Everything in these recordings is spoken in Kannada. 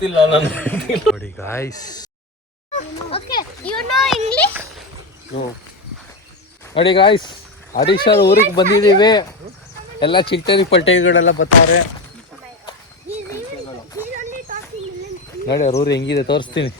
ಗೊತ್ತಿಲ್ಲ ನನಗೆ. ನೋಡಿ ಗಾಯ್ಸ್, ನೋಡಿ ಗಾಯ್ಸ್, ಹರೀಶ್ ಅವ್ರ ಊರಿಗೆ ಬಂದಿದ್ದೀವಿ. ಎಲ್ಲ ಚಿಟ್ಟರಿ ಪಲ್ಟೆಗಳೆಲ್ಲ ಬರ್ತಾವ್ರೆ. ನೋಡಿ ಅವ್ರ ಊರು ಹೆಂಗಿದೆ ತೋರಿಸ್ತೀನಿ.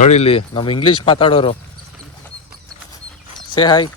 ನೋಡಿ ಇಲ್ಲಿ ನಮ್ಮ ಇಂಗ್ಲೀಷ್ ಮಾತಾಡೋರು. Say hi.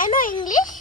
I know English.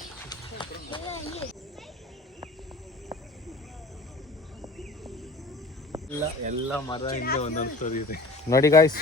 ಎಲ್ಲ ಮರ ಹಿಂದೆ ಒಂದೊಂದು ಸ್ಟೋರಿ ಇದೆ. ನೋಡಿ ಗಾಯ್ಸ್,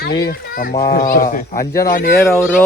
ನಮ್ಮ ಅಂಜನಾ ನೇರ್ ಅವರು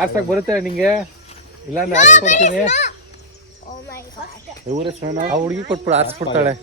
ಆರ್ಸಕ್ ಬರುತ್ತೆ ನಿಂಗೆ? ಇಲ್ಲಾಂದ್ರೆ ಆರ್ಸ್ಕೊಡ್ತೀನಿ. ಆ ಹುಡುಗಿ ಕೊಟ್ಬಿಡು, ಆರ್ಸ್ಬಿಡ್ತಾಳೆ.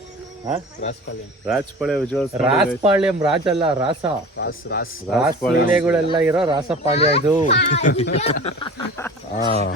ರಾಜಪಾಳ್ಯಂ ರಾಜ ಅಲ್ಲ, ರಾಸಪಾಳ್ಯಗಳೆಲ್ಲ ಇರೋ ರಾಸಪಾಳ್ಯ ಇದು.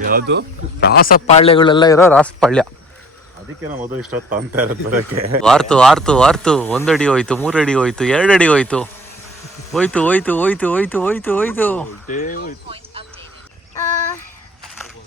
ಯಾವುದು? ರಾಸಪಾಳ್ಯಗಳೆಲ್ಲ ಇರೋ ರಾಸಪಾಳ್ಯ. ಅದಕ್ಕೆ ನಾವು ಮೊದಲು ಇಷ್ಟೊತ್ತು ಅಂತ ಇರೋದು ಬರೋಕ್ಕೆ. ವಾರ್ತು 1 ಅಡಿ ಹೋಯ್ತು, 3 ಅಡಿ ಹೋಯ್ತು, 2 ಅಡಿ ಹೋಯ್ತು.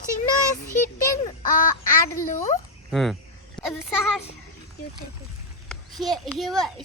Signo is hitting Adlu.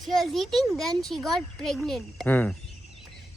She was eating, then she got pregnant.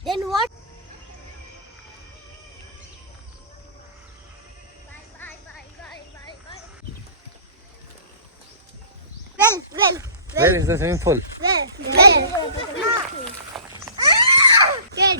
Then what? Well. Where is the swimming pool? Well. Good.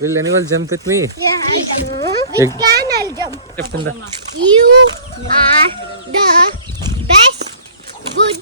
Will anyone jump with me? Yeah, I know. We can, I'll jump. You are the best good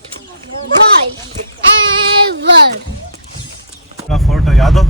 boy ever. Photo ಯಾವುದು?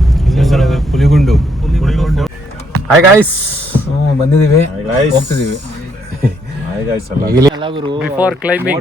ಪುಲಿಗುಂಡು. ಹಾಯ್ ಗಾಯ್ಸ್, ಬಂದಿದ್ದೀವಿ, ಹೋಗ್ತಿದ್ದೀವಿ. Before climbing,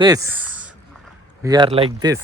this we are like this.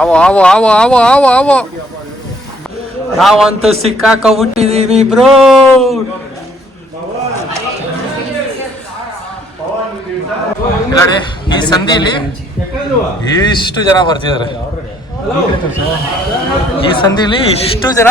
Aao ನಾವಂತೂ ಸಿಕ್ಕಾಕೊಂಡ್ಬಿಟ್ಟಿದೀವಿ ಬ್ರೋ. ನೋಡಿ ಈ ಸಂಧಿಲಿ ಇಷ್ಟು ಜನ ಬರ್ತಿದ್ದಾರೆ. ಈ ಸಂಧಿಲಿ ಇಷ್ಟು ಜನ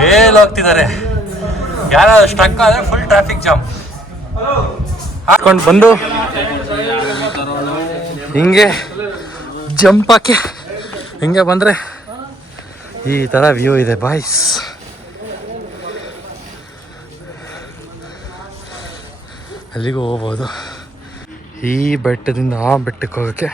ಮೇಲೆ ಹೋಗ್ತಿದ್ದಾರೆ. ಯಾರಾದ್ರೂ ಸ್ಟ್ರಕ್ ಆದ್ರೆ ಫುಲ್ ಟ್ರಾಫಿಕ್ ಜಾಮ್. ಹಾಕೊಂಡು ಬಂದು ಹಿಂಗೆ ಜಂಪ್ ಹಾಕಿ ಹಿಂಗೆ ಬಂದರೆ ಈ ಥರ ವ್ಯೂ ಇದೆ ಬಾಯ್ಸ್. ಅಲ್ಲಿಗೂ ಹೋಗ್ಬೋದು. ಈ ಬೆಟ್ಟದಿಂದ ಆ ಬೆಟ್ಟಕ್ಕೆ ಹೋಗೋಕ್ಕೆ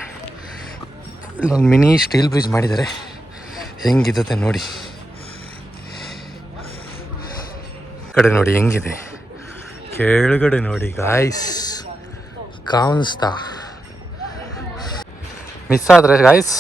ಇಲ್ಲೊಂದು ಮಿನಿ ಸ್ಟೀಲ್ ಬ್ರಿಡ್ಜ್ ಮಾಡಿದ್ದಾರೆ. ಹೆಂಗಿರುತ್ತೆ ನೋಡಿ, ಕಡೆ ನೋಡಿ ಹೆಂಗಿದೆ, ಕೆಳಗಡೆ ನೋಡಿ ಗಾಯ್ಸ್, ಕಾಣಿಸ್ತಾ. ಮಿಸ್ ಆದರೆ guys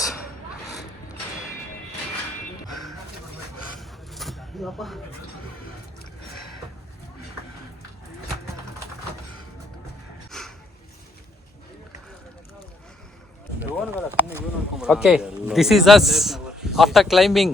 Okay, this is us after climbing.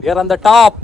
We are on the top.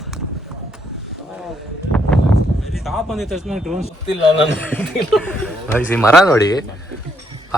ಈ ಮರ ನೋಡಿ,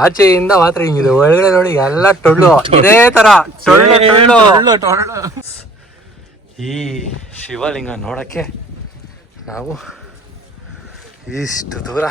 ಆಚೆಯಿಂದ ಮಾತ್ರ ಹಿಂಗಿದೆ, ಒಳಗಡೆ ನೋಡಿ ಎಲ್ಲ ಟೊಳ್ಳು, ಇದೇ ತರ ಟೊಳ್ಳು. ಈ ಶಿವಲಿಂಗ ನೋಡಕ್ಕೆ ನಾವು ಇಷ್ಟು ದೂರ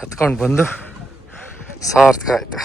ಹತ್ಕೊಂಡು ಬಂದು ಸಾರ್ಥಕ ಆಯ್ತು.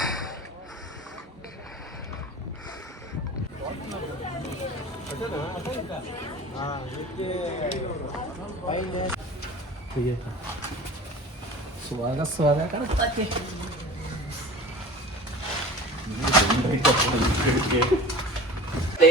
ಸ್ವಾಗ ಕಾಣುತ್ತೆ.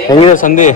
ಹೆಂಗಿದೆ ಸಂಧಿ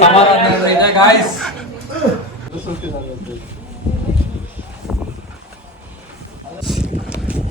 ಸಮಾಧಾನ ಇದೆ ಗಾಯ್ಸ್.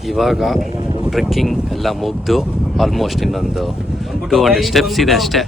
ಇವಾಗ ಟ್ರೆಕ್ಕಿಂಗ್ ಎಲ್ಲ ಮುಗ್ದು ಆಲ್ಮೋಸ್ಟ್ ಇನ್ನೊಂದು 200 ಸ್ಟೆಪ್ಸ್ ಇದೆ ಅಷ್ಟೇ.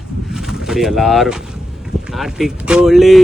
ನೋಡಿ ಎಲ್ಲಾರು ನಾಟಿ ಕೋಳಿ,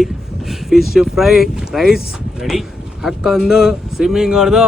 ಫಿಶ್ ಫ್ರೈ, ರೈಸ್ ರೆಡಿ ಹಾಕೊಂಡು ಸ್ವಿಮ್ಮಿಂಗ್ ಹೊಡೆದು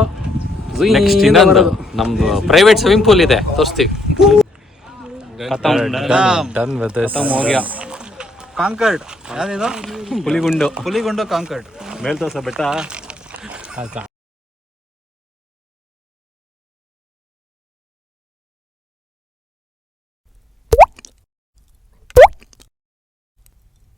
ನೆಕ್ಸ್ಟ್ ಇನ್ನೊಂದು ನಮ್ದು ಪ್ರೈವೇಟ್ ಸ್ವಿಮ್ಮಿಂಗ್ ಪೂಲ್ ಇದೆ, ತೋರಿಸ್ತೀವಿ. ಕಾಂಕರ್ಡ್ ಯಾವ್ದಿದು? ಪುಲಿಗುಂಡು ಕಾಂಕರ್ಡ್ ಮೇಲ್ತೋಸ ಬೆಟ್ಟ.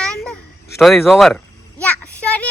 And story is over. yeah, story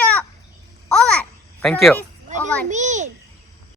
over. Thank you. What do you mean?